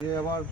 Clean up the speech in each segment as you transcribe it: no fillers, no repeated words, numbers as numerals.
যে আবার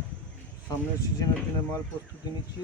সামনের সিজনের জন্য মাল প্রস্তুতি নিচ্ছি।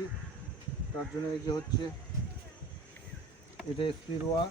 তার জন্য এই যে হচ্ছে এটা স্প্রে রোয়া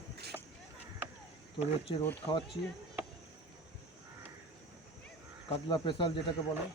তৈরি হচ্ছে, রোদ খাওয়াচ্ছি, কাতলা স্পেশাল যেটাকে বলে।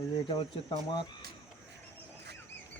এই যে এটা হচ্ছে তামাক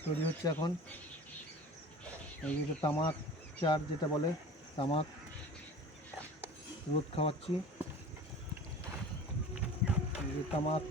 তৈরি হচ্ছে এখন। এই যে তামাক চার যেটা বলে, তামাক রোদ খাওয়াচ্ছি। এই যে তামাক,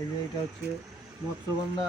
এই যে এটা হচ্ছে মৎস্যগন্ধা,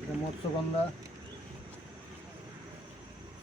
এটা মৎস্যগন্ধা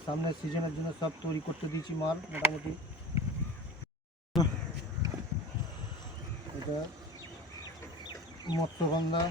সামনের সিজনের জন্য সব তৈরি করতে দিয়েছি মাল মোটামুটি। এটা মৎস্যগন্ধা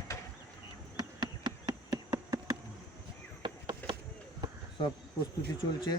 সব প্রস্তুতি চলছে,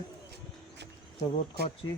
সব রোদ খাওয়াচ্ছি।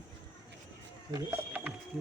এই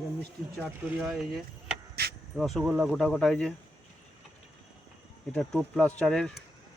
যে মিষ্টির চাট তৈরি হয়, এই যে রসগোল্লা গোটা গোটা, এই যে এটা 2+4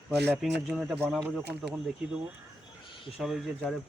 বা ল্যাপিংয়ের জন্য এটা বানাবো যখন তখন দেখিয়ে দেবো। এসব এই যে জারে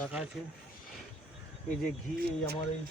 রাখা আছে। এই যে ঘি, এই আমার এই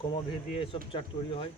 কমা ঘি দিয়ে এসব চাট তৈরি হয়,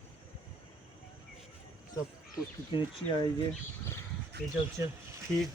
সব প্রস্তুতি নিচ্ছি। আর এই যে এইটা হচ্ছে ফিড,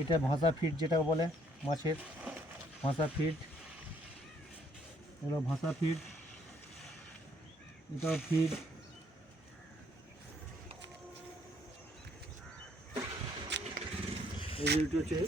এটা ভাষা ফিড যেটা বলে, মাছের ভাষা ফিড, এগুলো ভাষা ফিড, এটাও ফিড। এই যে হচ্ছে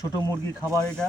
ছোটো মুরগি খাবার, এটা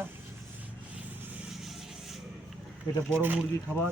এটা বড় মুরগি খাবার।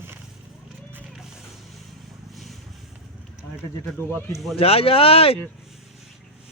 আর এটা যেটা ডোবা ফিড বলে,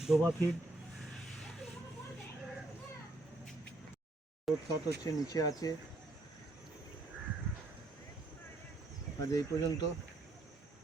ডোবা ফিড। রোদ হচ্ছে নিচে আছে। আজ এই পর্যন্ত।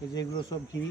এই যে এগুলো সব ঘি।